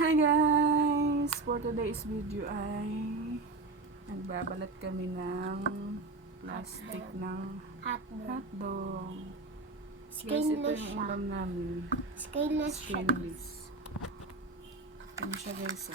Hi guys! For today's video ay nagbabalat kami ng plastic ng Hotdog. hotdog. Guys, ito Skinless yung siya. ulam namin. Skinless siya. Skinless. Ano siya guys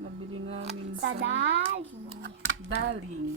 Nabili namin Sa Dali. Daling.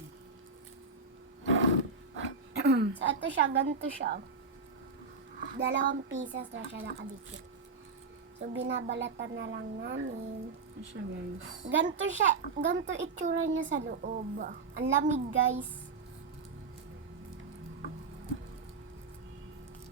So, ito siya. Ganito siya. 2 pieces na siya nakadikit. So, binabalatan na lang namin. Ano siya guys? Ganito siya. Ganito itsura niya sa loob. Ang lamig, guys.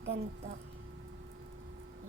Ganito.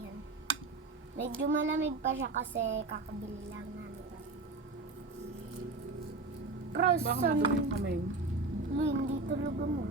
Yan. Medyo malamig pa siya kasi kakabili lang namin. Baka Frozen. madumi kamay mo. Hindi talaga mo.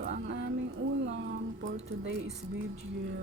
Ito ang aming ulam for today's video.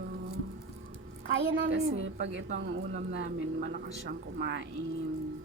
Kaya namin. Kasi pag ito ang ulam namin, malakas siyang kumain.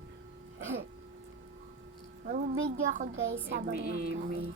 Mag-video ako guys habang Emi.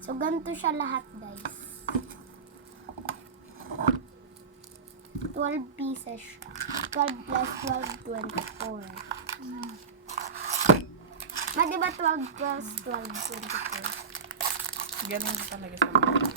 So, ganito siya lahat guys. 12 pieces siya. 12 plus 12, 24. Diba 12 plus 12, 24? Galing talaga sa mga.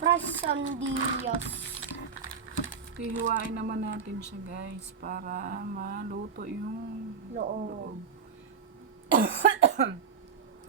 Prasandiyos. Hihiwain naman natin siya guys para maluto yung Loob.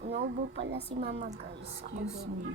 Inuubo pala si mama guys. Ako Excuse din. me.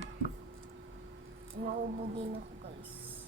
Inuubo din ako guys.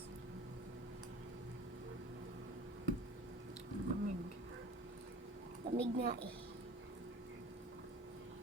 Lamig. Lamig nga eh.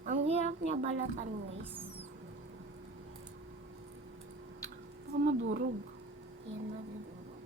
Ang hirap niya balatan guys. Baka madurog. Yan madudurog.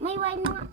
May wine na nga.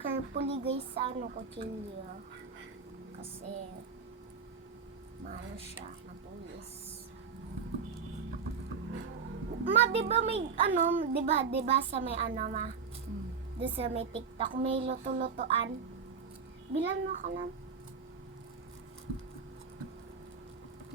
Carefully guys sa kutsilyo. Kasi maano siya, matulis. Ma, di ba may di ba sa may ma? Doon sa may TikTok, may luto-lutoan. Bilan mo ka lang.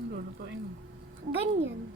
Ang lulutuin mo. Ganyan.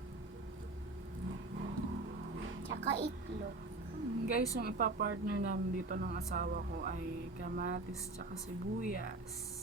Tsaka itlog. Guys, yung ipapartner namin dito ng asawa ko ay kamatis tsaka sibuyas.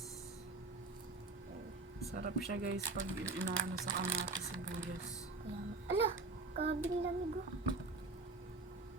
Sarap siya guys pag inaano sa kamatis sibuyas. Ayan. Ala, gabing lamig oh.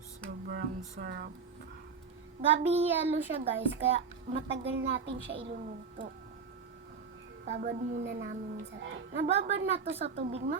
Sobrang sarap. Gabi yellow siya guys, kaya matagal natin siya iluluto. Babad muna namin sa tubig. Nababad na to sa tubig ma?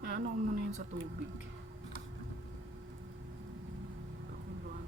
Ay, ano ko muna yun sa tubig. Pakuluan.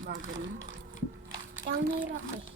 Bagal na. Ang hirap eh.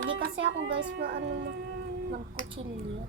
Hindi kasi ako guys magkutsilyo.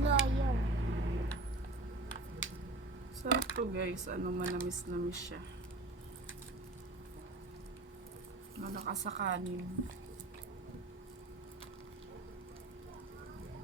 Layan. Sarap to guys. Manamis-namis siya. Malakas sa kanin.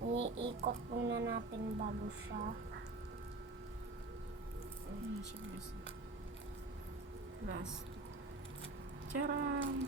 Iniikot muna natin bago siya. Ayan siya guys. Last. Charan!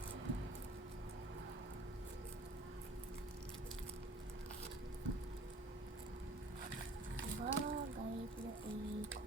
Bagay, pinatikot.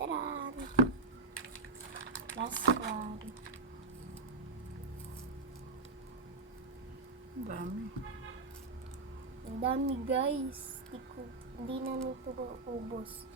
Taran! Last one. Ang dami. Ang dami guys. Hindi namin ito ubos.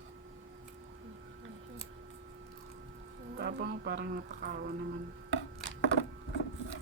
Tapang parang natakawa naman.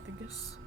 Tigas.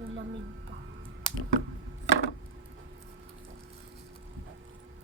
Ang lamig pa.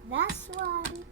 Last one.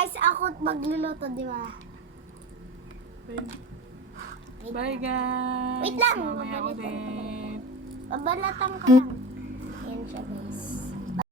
guys, ako magluluto, di ba? Bye guys! Wait lang, Mamaya babalatan ko ulit. Babalatan ka lang. Ayan siya guys.